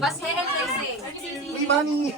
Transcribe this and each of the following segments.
Uy, Manny!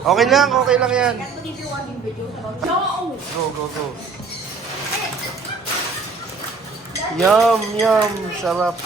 Okay lang yan. Go. Yum, sarap.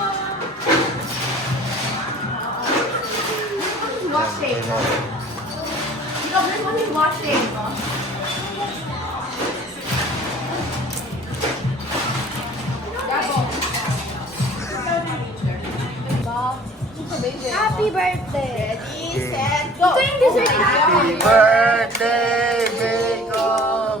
Happy birthday! Ready, set, go! Happy birthday, Jacob!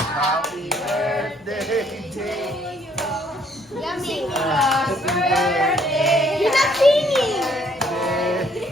Happy birthday, Jacob! Yummy! Happy birthday! You're not singing!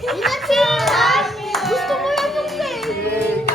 You're not singing, ha? Gusto mo lang yung cake!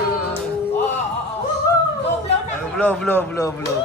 Blow.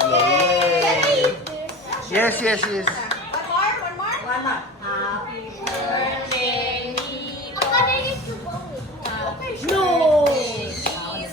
Yay! Yes. One more. Happy birthday! No!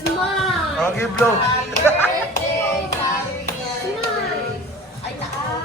Smile! Okay, blow. Birthday! Smile!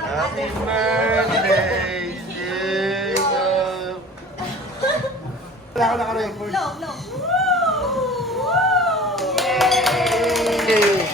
Happy birthday, Jacob! Wala ka naka-record. Blow! Yay!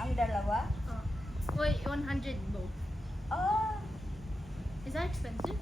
Ang dalawa? Wait, 100 both. Oh! Is that expensive?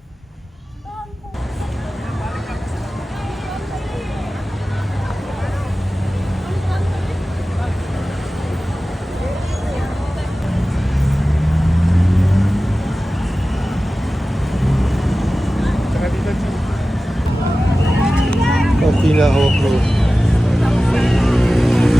Okay na ako, bro.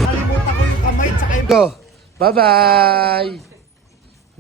Kalimutan ko yung kamay tsaka yung... Go! Bye-bye!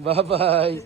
Bye-bye!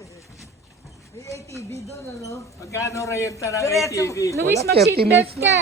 May ATV doon, ano? Magkano renta ng ATV? Luis, Wala, 30 mag-seatbelt minutes ka.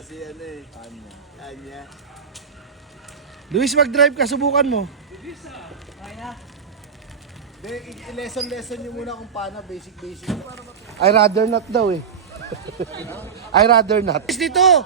Si ano eh. Anya. Luis, mag-drive ka. Subukan mo. Lesson nyo muna kung paano, basic. I rather not daw eh. I rather not. Luis, dito!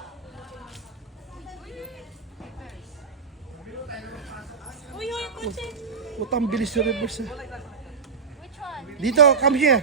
Utang bilis sa reverse. Which one? Dito, come here.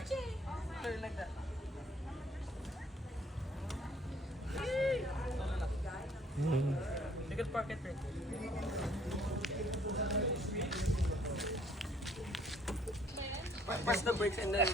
Press the brakes and then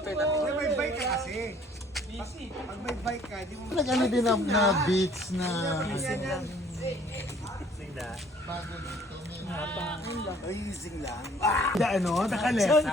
turn up. May bike ka kasi. Pag may bike ka, di mo... Nag-ano din ang mga beats na... Easing lang. Ano? Nakalesa?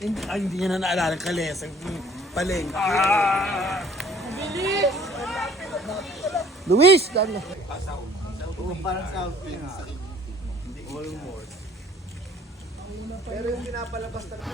Hindi niya na naalala ang kalesa. Paleng. Luis! Dami na. Parang selfie nga. Almost. Pero yung pinapalabas talaga.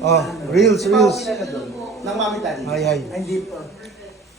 Oh, reels. Nang mami tadi. Ay. Hindi po.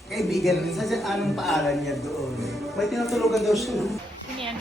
Kaibigan rin. Sa anong paaral niya doon? May tinutulugan daw siya. Yan.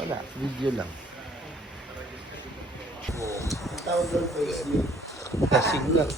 Wala, video lang. Tawag doon Facebook. Kasing lang.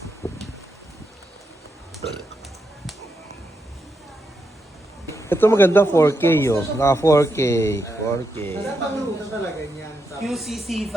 Ito maganda 4K yo. Naka 4K. 4K. Napagluto talaga niyan. QCC5.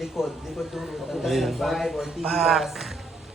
Likod duro. 5 or Tigas.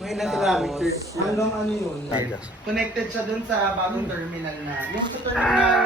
May nag-kilometers. Hanggang ano yun? Tigas. Connected siya dun sa bagong terminal na. Yung sa terminal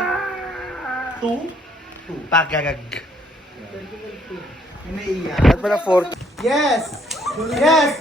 2? Pagagag. Yung naiiyak. At pala 4. Yes! Yes!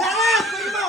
Lakas! Kunin mo!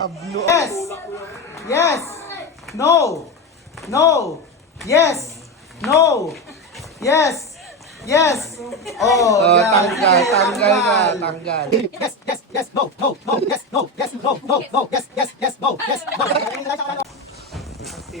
Abno. Yes! Yes! No! No! Yes! No! Yes! Yes! Oh, Oh, yan. tanggal, Sige, tanggal ka, tanggal. Yes, yes, yes, no, no, no, yes, no, yes, no, no, no, yes, yes, yes, no, yes, no.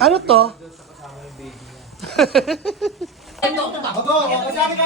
Ano to? Ogo, masabi ko.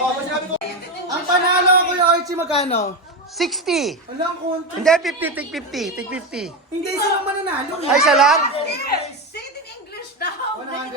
Oh, masabi ko. Ang panalo ko yung Archie magkano? 60. Alam ko. Hindi, 50. Take 50. Take 50. Hindi sila mananalo. Ay, isa lang?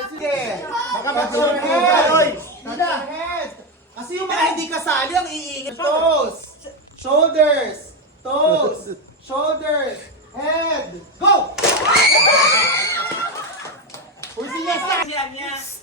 Sige. Touch your head. Touch your head. Kasi yung mga hindi kasali ang iingit. Toes. Shoulders. Toes. Shoulders. Head. Go!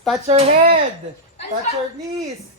Touch your head. Touch your knees.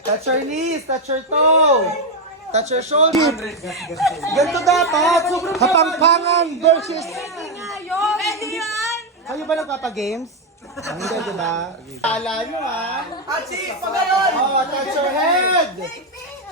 Touch your knees. Touch your toe. Touch your shoulder. Ganito dapat. Sobrang Kapampangan versus... Kayo ba nagpapa-games? Hindi, di ba? Kala nyo, ha? Achi, pagano'n! Oh, touch your head!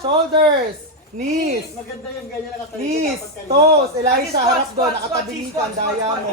Shoulders! Knees! Maganda yung ganyan nakatayo. Knees! Toes! Elisha, harap doon. Nakatabi ka, ang daya mo.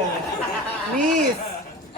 Knees!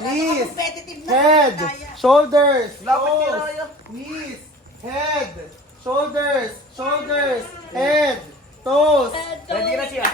Knees! Head! Shoulders! Toes! Knees! Head! Shoulders! Shoulders! Head! Toes! Ready na siya.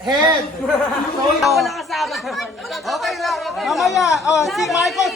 Head! Shoulders! Okay lang. Mamaya! Oh, si Michael!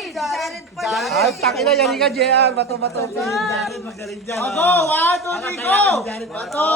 Ay, takina, yan ka, JR. Bato. Oh, go! 1, 2, 3, go!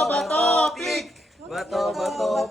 Bato, pick! Bato,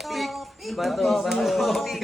pick. Bato, pick.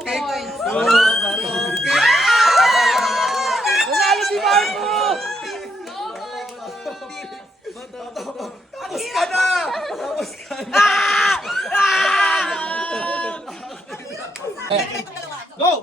Pick. Nanalo si Marco! Tapos ka na! Go!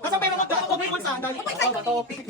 Kasi may mga dapat may bulsa. Bato, pick!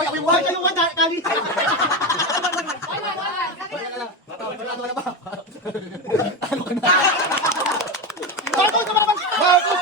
Ay, yung one, yung one, kali! Marcos, kumapag! Marcos!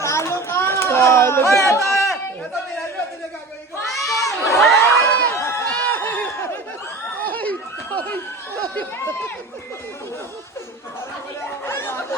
Talo ka! Talo ka! Ito, pinagagawin ko!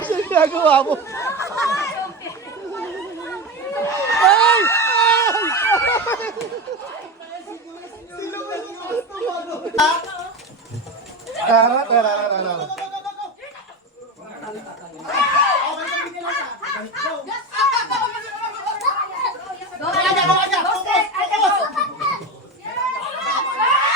Ano ginagawa mo? Ay! Tara.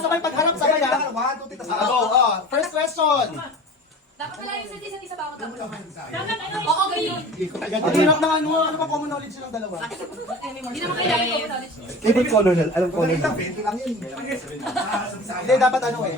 Sabay pagharap, sabay ha? First question. Dapat pala yung isa't isa ba ako tapos? Oo, ganyan. Ang hirap ng ano ba common knowledge silang dalawa? Hindi naman kailangan ko knowledge. Favorite color na. Alam color na. Hindi, dapat ano eh.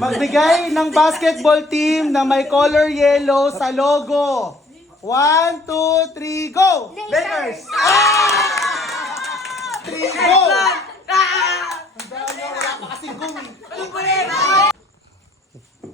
Magbigay ng basketball team na may color yellow sa logo. 1, 2, 3, go! Lakers! 3, go! Ang dami, wala pa kasing go eh.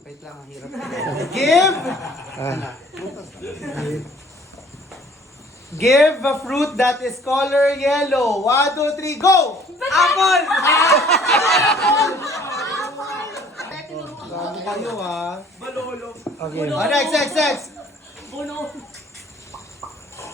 Wait lang, ang hirap. Give a fruit that is color yellow. 1, 2, 3, go! Apple! Sabi kayo ha. Balolo. Okay. Next. Puno.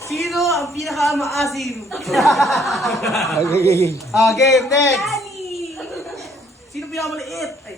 Sino ang pinakamaasim? Okay. Game, next. Sino pinakamaliit? Ay.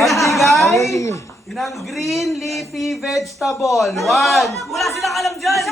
Magbigay Okay. ng green leafy vegetable. 1. Wala silang alam dyan.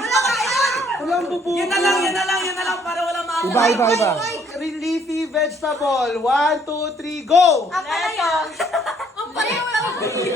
Walang bubuo. Yan na lang para wala maalam. Iba. Green leafy vegetable. 1, 2, 3, go!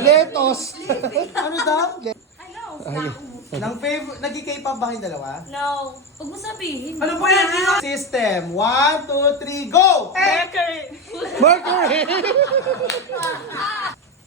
Letos. Ano daw? Ay, Nang favorite, nagkikay-pop ba kayong dalawa? No. Huwag mo sabihin. Ano ba yan? System. 1, 2, 3, go! Mercury.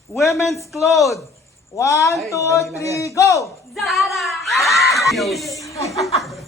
Women's clothes. 1, 2, 3, go! Zara!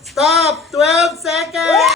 Stop! 12 seconds!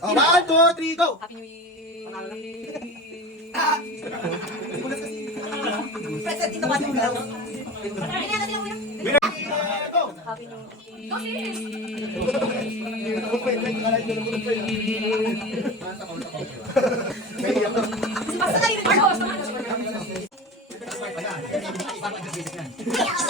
1, 2, 3, go! Happy New Year! Present dito ka lang. Happy New Year! Go, sis! Basta kayo rin.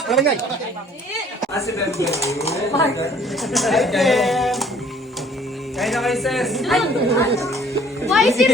Barangay. Asi Bebe. System. Kaya na kayo, sis. Why is it